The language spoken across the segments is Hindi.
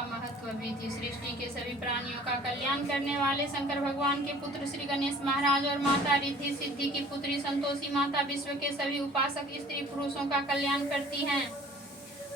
का महत्व भी थी। सृष्टि के सभी प्राणियों का कल्याण करने वाले शंकर भगवान के पुत्र श्री गणेश महाराज और माता रिद्धि सिद्धि की पुत्री संतोषी माता विश्व के सभी उपासक स्त्री पुरुषों का कल्याण करती हैं।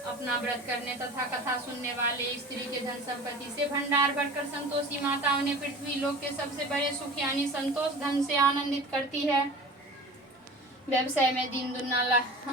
अपना व्रत करने तथा कथा सुनने वाले स्त्री के धन संपत्ति से भंडार भरकर संतोषी माता उन्हें पृथ्वी लोक के सबसे बड़े सुख यानी संतोष धन से आनंदित करती है। व्यवसाय में दिन दुगना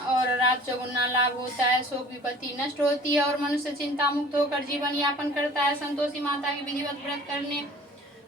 और रात चौगुना लाभ होता है, शोक विपत्ति नष्ट होती है और मनुष्य चिंता मुक्त होकर जीवन यापन करता है। संतोषी माता के विधिवत व्रत करने,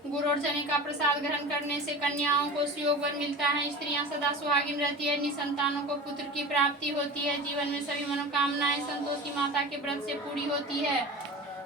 गुड़ और चने का प्रसाद ग्रहण करने से कन्याओं को सुयोग वर मिलता है। स्त्रियां सदा सुहागिन रहती है, निसंतानों को पुत्र की प्राप्ति होती है। जीवन में सभी मनोकामनाएं संतोषी माता के व्रत से पूरी होती है।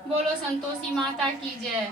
बोलो संतोषी माता की जय।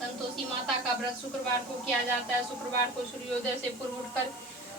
संतोषी माता का व्रत शुक्रवार को किया जाता है। शुक्रवार को सूर्योदय से पूर्व उठकर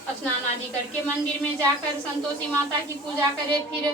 स्नान आदि करके मंदिर में जाकर संतोषी माता की पूजा करे। फिर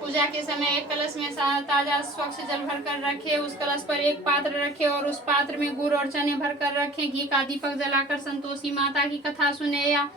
पूजा के समय एक कलश में ताजा स्वच्छ जल भरकर रखे, उस कलश पर एक पात्र रखे और उस पात्र में गुड़ और चने भरकर रखे। घी का दीपक जलाकर संतोषी माता की कथा सुने या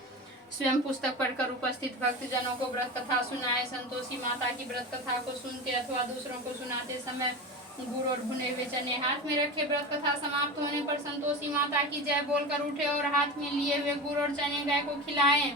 स्वयं पुस्तक पढ़कर उपस्थित भक्तजनों को व्रत कथा सुनाए। संतोषी माता की व्रत कथा को सुनते अथवा दूसरों को सुनाते समय गुड़ और भुने हुए चने हाथ में रखे। व्रत कथा समाप्त होने पर संतोषी माता की जय बोलकर उठे और हाथ में लिए हुए गुड़ और चने गाय को खिलाएं।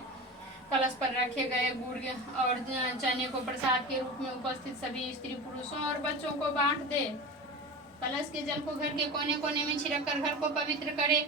कलश पर रखे गए गुड़ और चने को प्रसाद के रूप में उपस्थित सभी स्त्री पुरुषों और बच्चों को बांट दे। कलश के जल को घर के कोने कोने में छिड़क कर घर को पवित्र करे।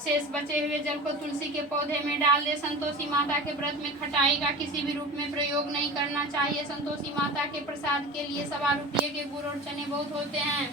शेष बचे हुए जल को तुलसी के पौधे में डाल दे। संतोषी माता के व्रत में खटाई का किसी भी रूप में प्रयोग नहीं करना चाहिए। संतोषी माता के प्रसाद के लिए 1.25 रुपये के गुड़ और चने बहुत होते हैं,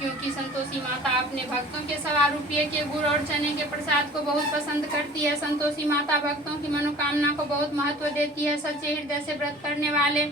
क्योंकि संतोषी माता अपने भक्तों के 1.25 रुपये के गुड़ और चने के प्रसाद को बहुत पसंद करती है। संतोषी माता भक्तों की मनोकामना को बहुत महत्व देती है। सच्चे हृदय से व्रत करने वाले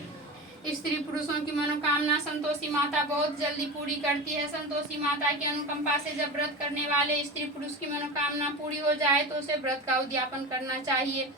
स्त्री पुरुषों की मनोकामना संतोषी माता बहुत जल्दी पूरी करती है। संतोषी माता की अनुकंपा से जब व्रत करने वाले स्त्री पुरुष की मनोकामना पूरी हो जाए तो उसे व्रत का उद्यापन करना चाहिए।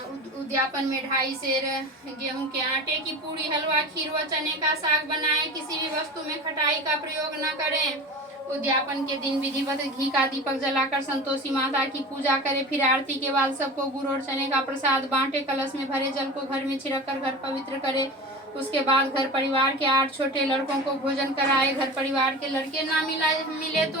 उद्यापन में 2.5 सेर गेहूं के आटे की पूरी, हलवा, खीर व चने का साग बनाएं। किसी भी वस्तु में खटाई का प्रयोग न करें। उद्यापन के दिन विधिवत घी का दीपक जलाकर संतोषी माता की पूजा करें। फिर आरती के बाद सबको गुड़ और चने का प्रसाद बांटे। कलश में भरे जल को घर में छिड़क कर घर पवित्र करे। उसके बाद घर परिवार के 8 छोटे लड़कों को भोजन कराए। घर परिवार के लड़के ना मिले तो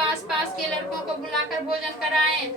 आसपास के लड़कों को बुलाकर भोजन कराएं।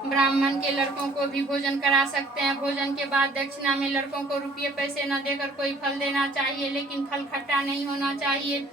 ब्राह्मण के लड़कों को भी भोजन करा सकते हैं। भोजन के बाद दक्षिणा में लड़कों को रुपये पैसे न देकर कोई फल देना चाहिए, लेकिन फल खट्टा नहीं होना चाहिए।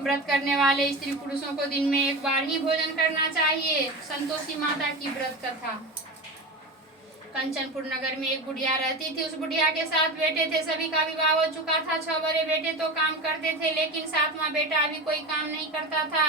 व्रत करने वाले स्त्री पुरुषों को दिन में 1 बार ही भोजन करना चाहिए। संतोषी माता की व्रत कथा। कंचनपुर नगर में एक बुढ़िया रहती थी। उस बुढ़िया के 7 बेटे थे। सभी का विवाह हो चुका था। 6 बड़े बेटे तो काम करते थे, लेकिन 7वां बेटा अभी कोई काम नहीं करता था।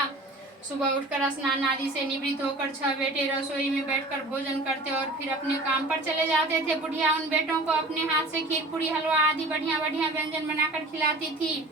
सुबह उठकर स्नान आदि से निवृत्त होकर 6 बेटे रसोई में बैठकर भोजन करते और फिर अपने काम पर चले जाते थे। बुढ़िया उन बेटों को अपने हाथ से खीर, पूरी, हलवा आदि बढ़िया बढ़िया व्यंजन बनाकर खिलाती थी।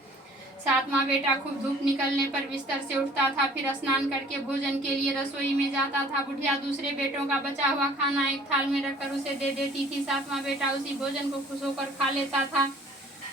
7वां बेटा खूब धूप निकलने पर बिस्तर से उठता था, फिर स्नान करके भोजन के लिए रसोई में जाता था। बुढ़िया दूसरे बेटों का बचा हुआ खाना एक थाल में रखकर उसे दे देती थी। 7वां बेटा उसी भोजन को खुश होकर खा लेता था।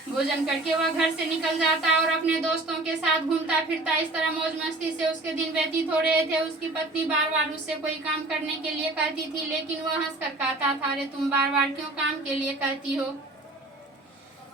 भोजन करके वह घर से निकल जाता और अपने दोस्तों के साथ घूमता फिरता। इस तरह मौज मस्ती से उसके दिन व्यतीत हो रहे थे। उसकी पत्नी बार बार उससे कोई काम करने के लिए कहती थी, लेकिन वह हंसकर कहता था, अरे तुम बार बार क्यों काम के लिए कहती हो?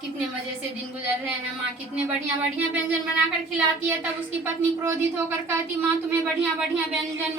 कितने मजे से दिन गुजर रहे हैं। माँ कितने बढ़िया बढ़िया व्यंजन बनाकर खिलाती है। तब उसकी पत्नी क्रोधित होकर कहती, माँ तुम्हें बढ़िया बढ़िया व्यंजन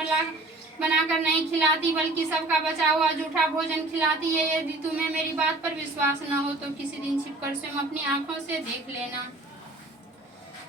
बनाकर नहीं खिलाती, बल्कि सबका बचा हुआ जूठा भोजन खिलाती है। यदि तुम्हें मेरी बात पर विश्वास न हो तो किसी दिन छिपकर स्वयं अपनी आंखों से देख लेना।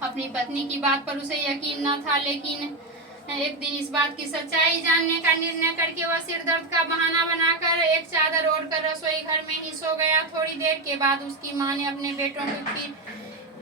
अपनी पत्नी की बात पर उसे यकीन न था, लेकिन एक दिन इस बात की सच्चाई जानने का निर्णय करके वह सिर दर्द का बहाना बनाकर एक चादर ओढ़कर रसोई घर में ही सो गया। थोड़ी देर के बाद उसकी माँ ने अपने बेटों को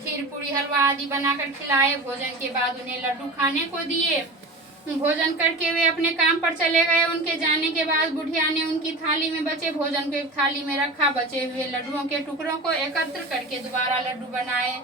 खीर, पूरी, हलवा आदि बनाकर खिलाए। भोजन के बाद उन्हें लड्डू खाने को दिए। भोजन करके वे अपने काम पर चले गए। उनके जाने के बाद बुढ़िया ने उनकी थाली में बचे भोजन को एक थाली में रखा। बचे हुए लड्डुओं के टुकड़ों को एकत्र करके दोबारा लड्डू बनाए।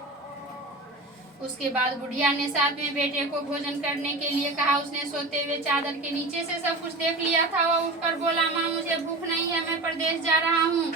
उसके बाद बुढ़िया ने 7वें बेटे को भोजन करने के लिए कहा। उसने सोते हुए चादर के नीचे से सब कुछ देख लिया था। वह उठकर बोला, माँ मुझे भूख नहीं है, मैं परदेश जा रहा हूँ।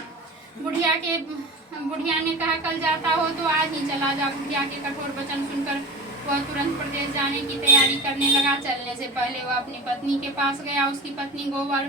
बुढ़िया ने कहा, कल जाता हो तो आज ही चला जा। बुढ़िया के कठोर वचन सुनकर वह तुरंत प्रदेश जाने की तैयारी करने लगा। चलने से पहले वह अपनी पत्नी के पास गया। उसकी पत्नी गोबर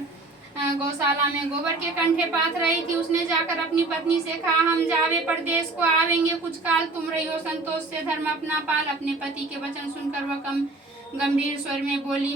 गौशाला में गोबर के कंठे पाथ रही थी। उसने जाकर अपनी पत्नी से कहा, हम जावे परदेश को आवेंगे कुछ काल, तुम रही हो संतोष से धर्म अपना पाल। अपने पति के वचन सुनकर वह कम गंभीर स्वर में बोली,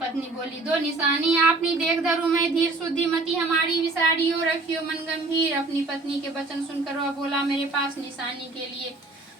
पत्नी बोली, दो निशानी आपनी देख धरू मैं धीर, शुद्धि मती हमारी विसारी हो रखियो मन गंभीर। अपनी पत्नी के वचन सुनकर वह बोला, मेरे पास निशानी के लिए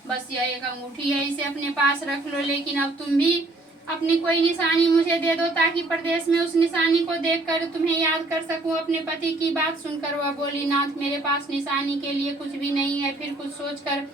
बस यह एक अंगूठी है, इसे अपने पास रख लो, लेकिन अब तुम भी अपनी कोई निशानी मुझे दे दो ताकि प्रदेश में उस निशानी को देखकर तुम्हें याद कर सकूं। अपने पति की बात सुनकर वह बोली, नाथ मेरे पास निशानी के लिए कुछ भी नहीं है। फिर कुछ सोचकर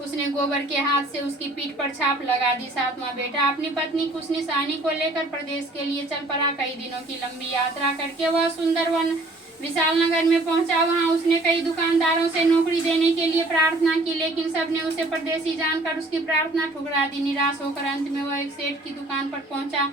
उसने गोबर के हाथ से उसकी पीठ पर छाप लगा दी। सातवां बेटा अपनी पत्नी उस निशानी को लेकर प्रदेश के लिए चल पड़ा। कई दिनों की लंबी यात्रा करके वह सुंदरवन विशाल नगर में पहुंचा। वहां उसने कई दुकानदारों से नौकरी देने के लिए प्रार्थना की, लेकिन सबने उसे परदेसी जानकर उसकी प्रार्थना ठुकरा दी। निराश होकर अंत में वह एक सेठ की दुकान पर पहुंचा।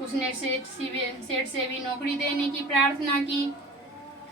उसने सेठ से भी नौकरी देने की प्रार्थना की।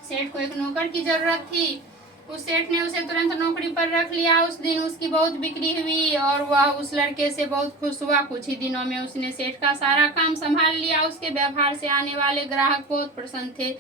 सेठ को एक नौकर की जरूरत थी। उस सेठ ने उसे तुरंत नौकरी पर रख लिया। उस दिन उसकी बहुत बिक्री हुई और वह उस लड़के से बहुत खुश हुआ। कुछ ही दिनों में उसने सेठ का सारा काम संभाल लिया। उसके व्यवहार से आने वाले ग्राहक बहुत प्रसन्न थे।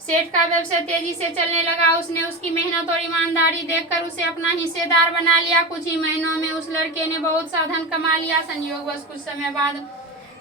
सेठ का व्यवसाय तेजी से चलने लगा। उसने उसकी मेहनत और ईमानदारी देखकर उसे अपना हिस्सेदार बना लिया। कुछ ही महीनों में उस लड़के ने बहुत सा धन कमा लिया। संयोगवश कुछ समय बाद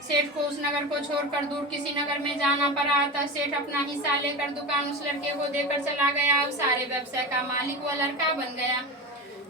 सेठ को उस नगर को छोड़कर दूर किसी नगर में जाना पड़ा। अतः सेठ अपना हिस्सा लेकर दुकान उस लड़के को देकर चला गया। अब सारे व्यवसाय का मालिक वह लड़का बन गया।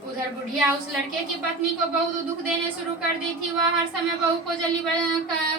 उधर बुढ़िया उस लड़के की पत्नी को बहुत दुख देने शुरू कर दी थी। वह हर समय बहू को जली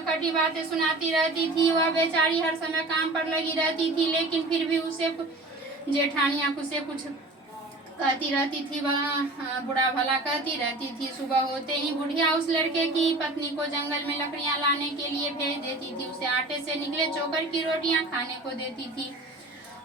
कटी बातें सुनाती रहती थी। वह बेचारी हर समय काम पर लगी रहती थी, लेकिन फिर भी उसे जेठानियां उसे कुछ कहती रहती थी, वह बुरा भला कहती रहती थी। सुबह होते ही बुढ़िया उस लड़के की पत्नी को जंगल में लकड़ियां लाने के लिए भेज देती थी। उसे आटे से निकले चोकर की रोटियां खाने को देती थी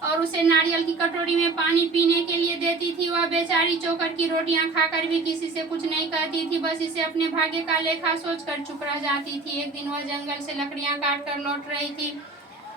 और उसे नारियल की कटोरी में पानी पीने के लिए देती थी। वह बेचारी चोकर की रोटियां खाकर भी किसी से कुछ नहीं कहती थी, बस इसे अपने भाग्य का लेखा सोचकर चुप रह जाती थी। एक दिन वह जंगल से लकड़ियां काट कर लौट रही थी।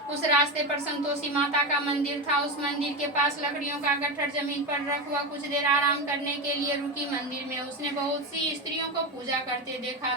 उस रास्ते पर संतोषी माता का मंदिर था। उस मंदिर के पास लकड़ियों का गट्ठर जमीन पर रख हुआ। कुछ देर आराम करने के लिए रुकी। मंदिर में उसने बहुत सी स्त्रियों को पूजा करते देखा,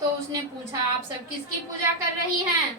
तो उसने पूछा, आप सब किसकी पूजा कर रही हैं?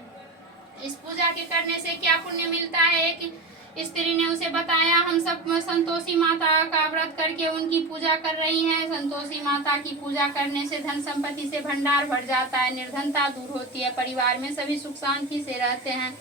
इस पूजा के करने से क्या पुण्य मिलता है? एक स्त्री ने उसे बताया, हम सब संतोषी माता का व्रत करके उनकी पूजा कर रही हैं। संतोषी माता की पूजा करने से धन संपत्ति से भंडार भर जाता है, निर्धनता दूर होती है, परिवार में सभी सुख शांति से रहते हैं,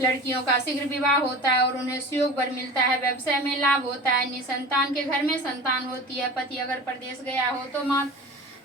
लड़कियों का शीघ्र विवाह होता है और उन्हें सुयोग वर मिलता है, व्यवसाय में लाभ होता है, निसंतान के घर में संतान होती है, पति अगर प्रदेश गया हो तो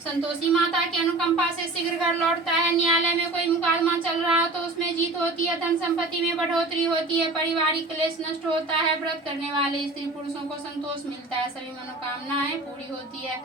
संतोषी माता की अनुकंपा से शीघ्र घर लौटता है, न्यायालय में कोई मुकदमा चल रहा हो तो उसमें जीत होती है, धन संपत्ति में बढ़ोतरी होती है, पारिवारिक क्लेश नष्ट होता है, व्रत करने वाले स्त्री पुरुषों को संतोष मिलता है, सभी मनोकामनाएं पूरी होती है।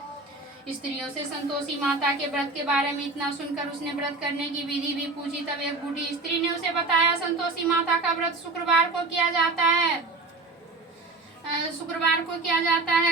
स्त्रियों से संतोषी माता के व्रत के बारे में इतना सुनकर उसने व्रत करने की विधि भी पूछी। तब एक बूढ़ी स्त्री ने उसे बताया, संतोषी माता का व्रत शुक्रवार को किया जाता है।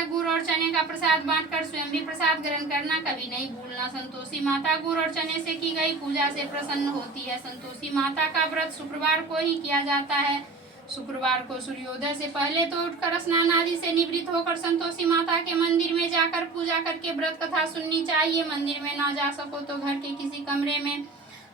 गुड़ और चने का प्रसाद बांटकर स्वयं भी प्रसाद ग्रहण करना कभी नहीं भूलना। संतोषी माता गुड़ और चने से की गई पूजा से प्रसन्न होती है। संतोषी माता का व्रत शुक्रवार को ही किया जाता है। शुक्रवार को सूर्योदय से पहले तो उठकर स्नान आदि से निवृत्त होकर संतोषी माता के मंदिर में जाकर पूजा करके व्रत कथा सुननी चाहिए। मंदिर में ना जा सको तो घर के किसी कमरे में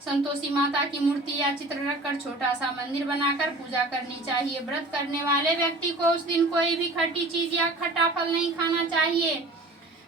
संतोषी माता की मूर्ति या चित्र रखकर छोटा सा मंदिर बनाकर पूजा करनी चाहिए। व्रत करने वाले व्यक्ति को उस दिन कोई भी खट्टी चीज या खट्टा फल नहीं खाना चाहिए।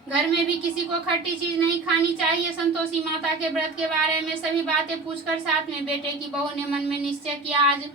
घर में भी किसी को खट्टी चीज नहीं खानी चाहिए। संतोषी माता के व्रत के बारे में सभी बातें पूछकर साथ में बेटे की बहू ने मन में निश्चय किया, आज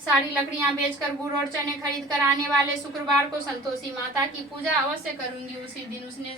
सारी लकड़ियां बेचकर गुड़ और चने खरीद कर आने वाले शुक्रवार को संतोषी माता की पूजा अवश्य करूंगी। उसी दिन उसने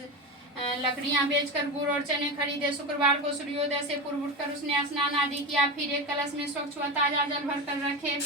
लकड़ियां बेचकर गुड़ और चने खरीदे। शुक्रवार को सूर्योदय से पूर्व उठकर उसने स्नान आदि किया। फिर एक कलश में स्वच्छ व ताजा जल भरकर रखे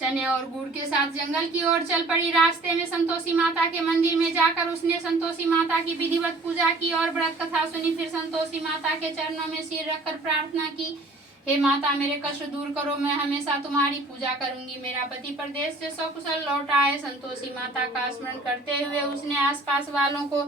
चने और गुड़ के साथ जंगल की ओर चल पड़ी। रास्ते में संतोषी माता के मंदिर में जाकर उसने संतोषी माता की विधिवत पूजा की और व्रत कथा सुनी। फिर संतोषी माता के चरणों में सिर रखकर प्रार्थना की, हे माता, मेरे कष्ट दूर करो, मैं हमेशा तुम्हारी पूजा करूंगी। मेरा पति प्रदेश से सकुशल लौट आए। संतोषी माता का स्मरण करते हुए उसने आसपास वालों को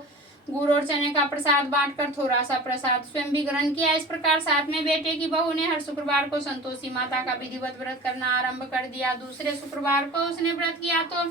गुड़ और चने का प्रसाद बांटकर थोड़ा सा प्रसाद स्वयं भी ग्रहण किया। इस प्रकार साथ में बेटे की बहू ने हर शुक्रवार को संतोषी माता का विधिवत व्रत करना आरंभ कर दिया। दूसरे शुक्रवार को उसने व्रत किया तो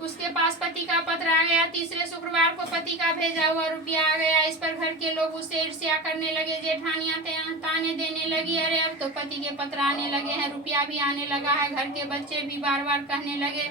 उसके पास पति का पत्र आ गया। तीसरे शुक्रवार को पति का भेजा हुआ रुपया आ गया। इस पर घर के लोग उससे ईर्ष्या करने लगे। जेठानियां ताने देने लगी, अरे अब तो पति के पत्र आने लगे हैं, रुपया भी आने लगा है। घर के बच्चे भी बार बार कहने लगे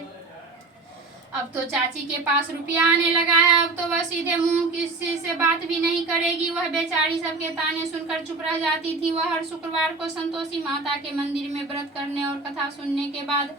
अब तो चाची के पास रुपया आने लगा है, अब तो वह सीधे मुंह किसी से बात भी नहीं करेगी। वह बेचारी सबके ताने सुनकर चुप रह जाती थी। वह हर शुक्रवार को संतोषी माता के मंदिर में व्रत करने और कथा सुनने के बाद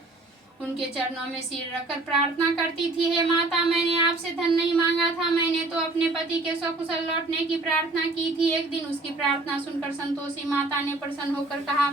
उनके चरणों में सिर रखकर प्रार्थना करती थी, हे माता, मैंने आपसे धन नहीं मांगा था, मैंने तो अपने पति के सकुशल लौटने की प्रार्थना की थी। एक दिन उसकी प्रार्थना सुनकर संतोषी माता ने प्रसन्न होकर कहा,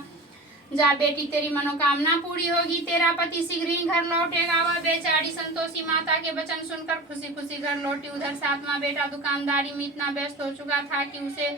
जा बेटी, तेरी मनोकामना पूरी होगी, तेरा पति शीघ्र ही घर लौटेगा। वह बेचारी संतोषी माता के वचन सुनकर खुशी खुशी घर लौटी। उधर सातवां बेटा दुकानदारी में इतना व्यस्त हो चुका था कि उसे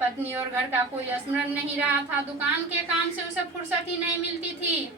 पत्नी और घर का कोई स्मरण नहीं रहा था। दुकान के काम से उसे फुर्सत ही नहीं मिलती थी।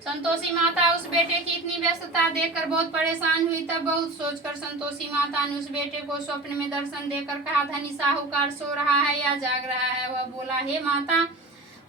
संतोषी माता उस बेटे की इतनी व्यस्तता देखकर बहुत परेशान हुई। तब बहुत सोचकर संतोषी माता ने उस बेटे को स्वप्न में दर्शन देकर कहा, धनी साहूकार सो रहा है या जाग रहा है? वह बोला, हे माता,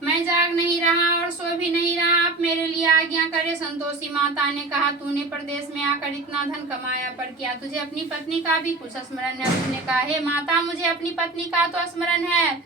मैं जाग नहीं रहा और सो भी नहीं रहा, आप मेरे लिए आज्ञा करें। संतोषी माता ने कहा, तूने प्रदेश में आकर इतना धन कमाया, पर क्या तुझे अपनी पत्नी का भी कुछ स्मरण है? उसने कहा, हे माता, मुझे अपनी पत्नी का तो स्मरण है,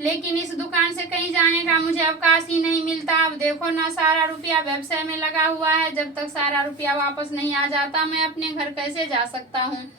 लेकिन इस दुकान से कहीं जाने का मुझे अवकाश ही नहीं मिलता। अब देखो ना, सारा रुपया व्यवसाय में लगा हुआ है, जब तक सारा रुपया वापस नहीं आ जाता मैं अपने घर कैसे जा सकता हूँ?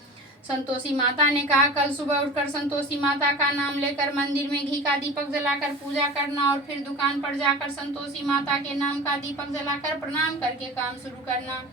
संतोषी माता ने कहा, कल सुबह उठकर संतोषी माता का नाम लेकर मंदिर में घी का दीपक जलाकर पूजा करना और फिर दुकान पर जाकर संतोषी माता के नाम का दीपक जलाकर प्रणाम करके काम शुरू करना।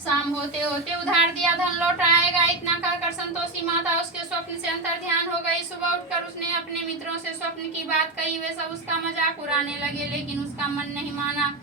शाम होते होते उधार दिया धन लौट आएगा। इतना कहकर संतोषी माता उसके स्वप्न से अंतर ध्यान हो गई। सुबह उठकर उसने अपने मित्रों से स्वप्न की बात कही। वे सब उसका मजाक उड़ाने लगे, लेकिन उसका मन नहीं माना।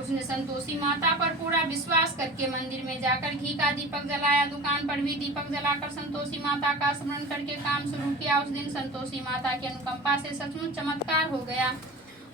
उसने संतोषी माता पर पूरा विश्वास करके मंदिर में जाकर घी का दीपक जलाया। दुकान पर भी दीपक जलाकर संतोषी माता का स्मरण करके काम शुरू किया। उस दिन संतोषी माता की अनुकंपा से सचमुच चमत्कार हो गया।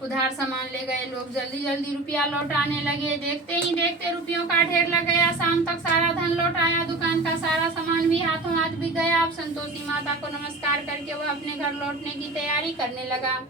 उधार सामान ले गए लोग जल्दी जल्दी रुपया लौटाने लगे। देखते ही देखते रुपयों का ढेर लग गया। शाम तक सारा धन लौट आया। दुकान का सारा सामान भी हाथों हाथ बिक गया। अब संतोषी माता को नमस्कार करके वह अपने घर लौटने की तैयारी करने लगा।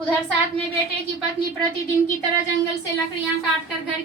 उधर साथ में बेटे की पत्नी प्रतिदिन की तरह जंगल से लकड़ियां काटकर घर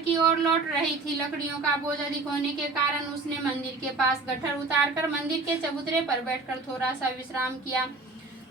की ओर लौट रही थी। लकड़ियों का बोझ अधिक होने के कारण उसने मंदिर के पास गट्ठर उतारकर मंदिर के चबूतरे पर बैठकर थोड़ा सा विश्राम किया।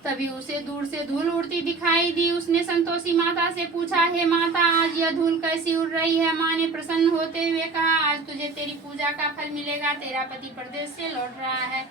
तभी उसे दूर से धूल उड़ती दिखाई दी। उसने संतोषी माता से पूछा, हे माता, आज यह धूल कैसी उड़ रही है? माँ ने प्रसन्न होते हुए कहा, आज तुझे तेरी पूजा का फल मिलेगा। तेरा पति प्रदेश से लौट रहा है,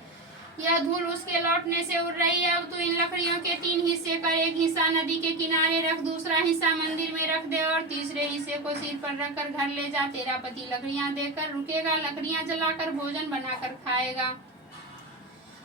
यह धूल उसके लौटने से उड़ रही है। अब तू इन लकड़ियों के 3 हिस्से कर, एक हिस्सा नदी के किनारे रख, दूसरा हिस्सा मंदिर में रख दे और तीसरे हिस्से को सिर पर रखकर घर ले जा। तेरा पति लकड़ियां देकर रुकेगा, लकड़ियां जलाकर भोजन बनाकर खाएगा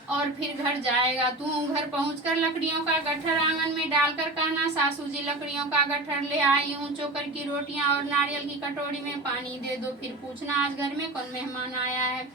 और फिर घर जाएगा। तू घर पहुंचकर लकड़ियों का गट्ठर आंगन में डालकर कहना, सासू जी लकड़ियों का गट्ठर ले आई हूँ, चोकर की रोटियां और नारियल की कटोरी में पानी दे दो। फिर पूछना, आज घर में कौन मेहमान आया है?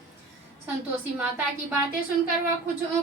संतोषी माता की बातें सुनकर वह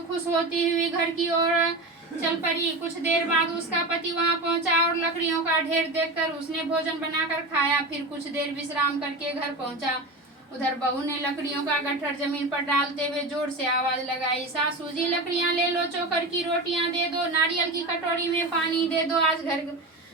खुश होती हुई घर की ओर चल पड़ी। कुछ देर बाद उसका पति वहां पहुंचा और लकड़ियों का ढेर देखकर उसने भोजन बनाकर खाया। फिर कुछ देर विश्राम करके घर पहुंचा। उधर बहू ने लकड़ियों का गट्ठर जमीन पर डालते हुए जोर से आवाज लगाई, सासू जी लकड़ियां ले लो, चोकर की रोटियां दे दो, नारियल की कटोरी में पानी दे दो, आज घर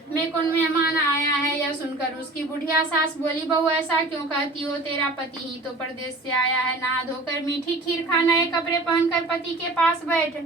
में कौन मेहमान आया है? यह सुनकर उसकी बुढ़िया सास बोली, बहू ऐसा क्यों कहती हो? तेरा पति ही तो प्रदेश से आया है, नहा धोकर मीठी खीर खा, नए कपड़े पहनकर पति के पास बैठ।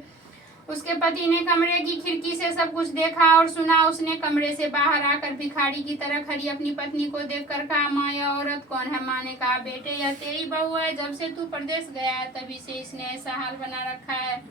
उसके पति ने कमरे की खिड़की से सब कुछ देखा और सुना। उसने कमरे से बाहर आकर भिखारी की तरह खड़ी अपनी पत्नी को देखकर कहा, माँ यह औरत कौन है? माँ ने कहा, बेटे यह तेरी बहू है, जब से तू प्रदेश गया है तभी से इसने ऐसा हाल बना रखा है।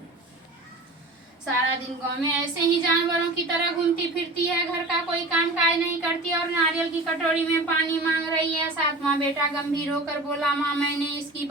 सारा दिन गांव में ऐसे ही जानवरों की तरह घूमती फिरती है, घर का कोई काम काज नहीं करती और नारियल की कटोरी में पानी मांग रही है। सातवां बेटा गंभीर होकर बोला, माँ मैंने इसकी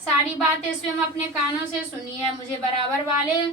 सारी बातें स्वयं अपने कानों से सुनी है, मुझे बराबर वाले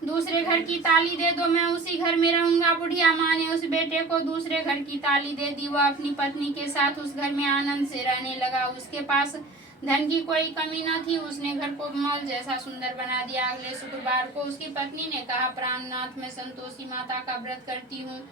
दूसरे घर की ताली दे दो, मैं उसी घर में रहूंगा। बुढ़िया माँ ने उस बेटे को दूसरे घर की ताली दे दी। वह अपनी पत्नी के साथ उस घर में आनंद से रहने लगा। उसके पास धन की कोई कमी न थी। उसने घर को मॉल जैसा सुंदर बना दिया। अगले शुक्रवार को उसकी पत्नी ने कहा, प्राणनाथ मैं संतोषी माता का व्रत करती हूँ,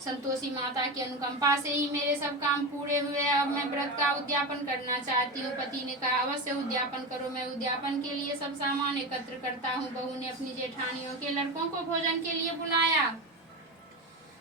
संतोषी माता की अनुकंपा से ही मेरे सब काम पूरे हुए। अब मैं व्रत का उद्यापन करना चाहती हूँ। पति ने कहा, अवश्य उद्यापन करो, मैं उद्यापन के लिए सब सामान एकत्र करता हूँ। बहू ने अपनी जेठानियों के लड़कों को भोजन के लिए बुलाया।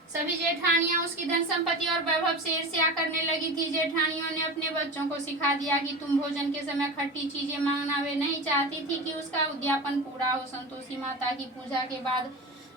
सभी जेठानियां उसकी धन संपत्ति और वैभव से ईर्ष्या करने लगी थी। जेठानियों ने अपने बच्चों को सिखा दिया कि तुम भोजन के समय खट्टी चीजें मांगना। वे नहीं चाहती थी कि उसका उद्यापन पूरा हो। संतोषी माता की पूजा के बाद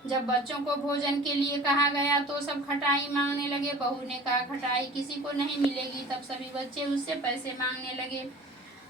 जब बच्चों को भोजन के लिए कहा गया तो सब खटाई मांगने लगे। बहू ने कहा खटाई किसी को नहीं मिलेगी। तब सभी बच्चे उससे पैसे मांगने लगे।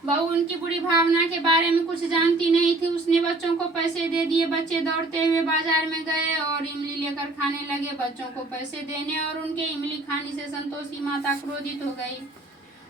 बहू उनकी बुरी भावना के बारे में कुछ जानती नहीं थी। उसने बच्चों को पैसे दे दिए। बच्चे दौड़ते हुए बाजार में गए और इमली लेकर खाने लगे। बच्चों को पैसे देने और उनके इमली खाने से संतोषी माता क्रोधित हो गई।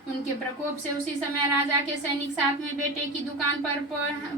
उनके प्रकोप से उसी समय राजा के सैनिक साथ में बेटे की दुकान पर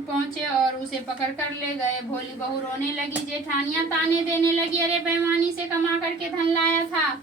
पहुंचे और उसे पकड़ कर ले गए। भोली बहू रोने लगी। जेठानियां ताने देने लगी, अरे बेईमानी से कमा करके धन लाया था,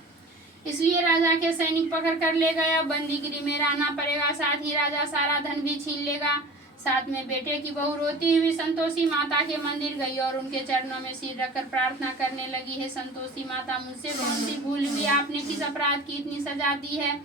इसलिए राजा के सैनिक पकड़ कर ले गया। बंदीगिरी में रहना पड़ेगा, साथ ही राजा सारा धन भी छीन लेगा। साथ में बेटे की बहू रोती हुई संतोषी माता के मंदिर गई और उनके चरणों में सिर रखकर प्रार्थना करने लगी, है संतोषी माता, मुझसे कौन सी भूल हुई, आपने किस अपराध की इतनी सजा दी है।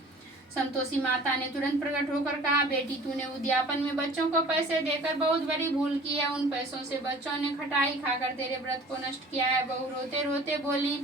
संतोषी माता ने तुरंत प्रकट होकर कहा, बेटी तूने उद्यापन में बच्चों को पैसे देकर बहुत बड़ी भूल की है। उन पैसों से बच्चों ने खटाई खाकर तेरे व्रत को नष्ट किया है। बहू रोते रोते बोली,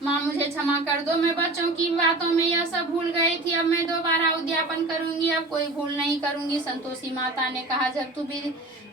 माँ मुझे क्षमा कर दो, मैं बच्चों की बातों में यह सब भूल गई थी। अब मैं दोबारा उद्यापन करूंगी, अब कोई भूल नहीं करूंगी। संतोषी माता ने कहा, जब तू भी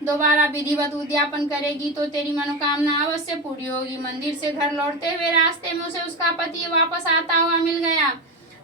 दोबारा विधिवत उद्यापन करेगी तो तेरी मनोकामना अवश्य पूरी होगी। मंदिर से घर लौटते हुए रास्ते में उसे उसका पति वापस आता हुआ मिल गया।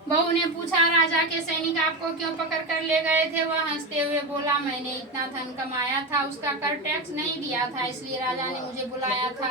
बहू ने पूछा, राजा के सैनिक आपको क्यों पकड़ कर ले गए थे। वह हंसते हुए बोला, मैंने इतना धन कमाया था, उसका कर टैक्स नहीं दिया था, इसलिए राजा ने मुझे बुलाया था।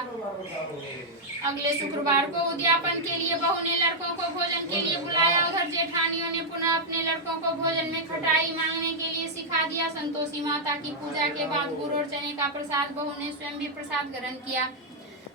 अगले शुक्रवार को उद्यापन के लिए बहू ने लड़कों को भोजन के लिए बुलाया। उधर जेठानियों ने पुनः अपने लड़कों को भोजन में खटाई मांगने के लिए सिखा दिया। संतोषी माता की पूजा के बाद गुड़ और चने का प्रसाद बहू ने स्वयं भी प्रसाद ग्रहण किया।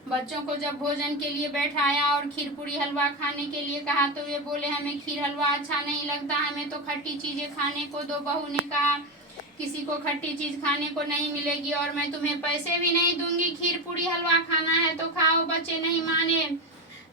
बच्चों को जब भोजन के लिए बैठाया और खीर पूरी हलवा खाने के लिए कहा तो वे बोले, हमें खीर हलवा अच्छा नहीं लगता, हमें तो खट्टी चीजें खाने को दो। बहू ने कहा, किसी को खट्टी चीज खाने को नहीं मिलेगी और मैं तुम्हें पैसे भी नहीं दूंगी। खीर पूरी हलवा खाना है तो खाओ। बच्चे नहीं माने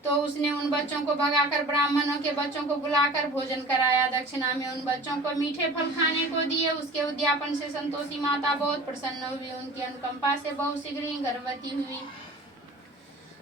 तो उसने उन बच्चों को भगाकर ब्राह्मणों के बच्चों को बुलाकर भोजन कराया। दक्षिणा में उन बच्चों को मीठे फल खाने को दिए। उसके उद्यापन से संतोषी माता बहुत प्रसन्न हुई। उनकी अनुकंपा से बहुत शीघ्र ही गर्भवती हुई।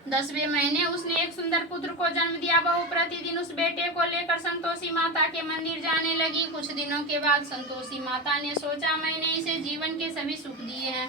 10वें महीने उसने एक सुंदर पुत्र को जन्म दिया। बहू प्रतिदिन उस बेटे को लेकर संतोषी माता के मंदिर जाने लगी। कुछ दिनों के बाद संतोषी माता ने सोचा, मैंने इसे जीवन के सभी सुख दिए हैं,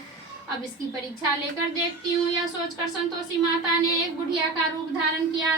अब इसकी परीक्षा लेकर देखती हूँ। यह सोचकर संतोषी माता ने एक बुढ़िया का रूप धारण किया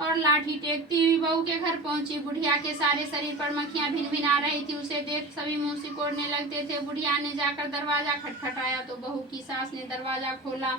और लाठी टेकती हुई बहू के घर पहुंची। बुढ़िया के सारे शरीर पर मक्खियां भिनभिना रही थी। उसे देख सभी मुंह सिकोड़ने लगते थे। बुढ़िया ने जाकर दरवाजा खटखटाया तो बहू की सास ने दरवाजा खोला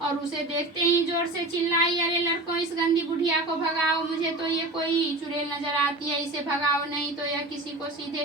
और उसे देखते ही जोर से चिल्लाई, अरे लड़कों, इस गंदी बुढ़िया को भगाओ, मुझे तो ये कोई चुड़ैल नजर आती है, इसे भगाओ, नहीं तो यह किसी को सीधे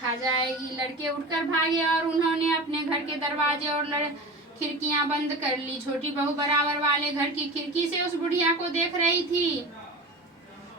खा जाएगी। लड़के उठकर भागे और उन्होंने अपने घर के दरवाजे और खिड़कियां बंद कर ली। छोटी बहू बराबर वाले घर की खिड़की से उस बुढ़िया को देख रही थी।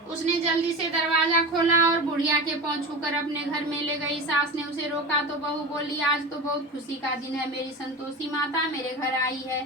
उसने जल्दी से दरवाजा खोला और बुढ़िया के पांव छूकर अपने घर में ले गई। सास ने उसे रोका तो बहू बोली, आज तो बहुत खुशी का दिन है, मेरी संतोषी माता मेरे घर आई है।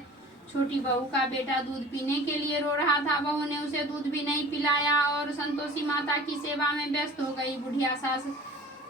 छोटी बहू का बेटा दूध पीने के लिए रो रहा था। बहू ने उसे दूध भी नहीं पिलाया और संतोषी माता की सेवा में व्यस्त हो गई। बुढ़िया सास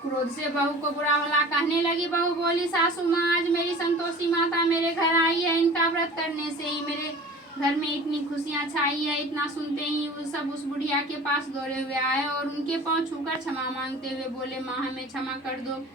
क्रोध से बहू को बुरा भला कहने लगी। बहू बोली, सासू माँ, आज मेरी संतोषी माता मेरे घर आई है, इनका व्रत करने से ही मेरे घर में इतनी खुशियां छाई है। इतना सुनते ही वो सब उस बुढ़िया के पास दौड़े हुए आए और उनके पांव छूकर क्षमा मांगते हुए बोले, माँ हमें क्षमा कर दो,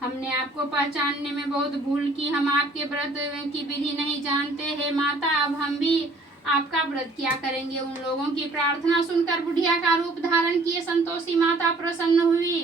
हमने आपको पहचानने में बहुत भूल की, हम आपके व्रत की विधि नहीं जानते हैं माता, अब हम भी आपका व्रत किया करेंगे। उन लोगों की प्रार्थना सुनकर बुढ़िया का रूप धारण किए संतोषी माता प्रसन्न हुई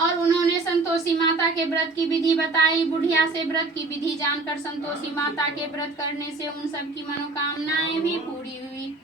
और उन्होंने संतोषी माता के व्रत की विधि बताई। बुढ़िया से व्रत की विधि जानकर संतोषी माता के व्रत करने से उन सब की मनोकामनाएं भी पूरी हुई।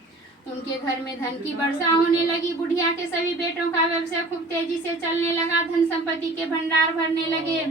उनके घर में धन की वर्षा होने लगी। बुढ़िया के सभी बेटों का व्यवसाय खूब तेजी से चलने लगा। धन संपत्ति के भंडार भरने लगे।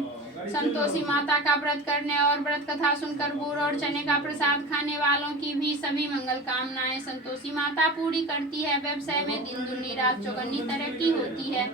संतोषी माता का व्रत करने और व्रत कथा सुनकर गुड़ और चने का प्रसाद खाने वालों की भी सभी मंगल कामनाएं संतोषी माता पूरी करती है। व्यवसाय में दिन दुनी रात चौगनी तरक्की होती है।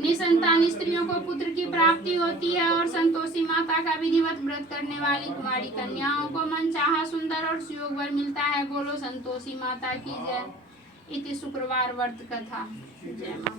निसंतान स्त्रियों को पुत्र की प्राप्ति होती है और संतोषी माता का विधिवत व्रत करने वाली कुमारी कन्याओं को मनचाहा सुंदर और सुयोग वर मिलता है। बोलो संतोषी माता की जय। इति शुक्रवार व्रत कथा। जय माता।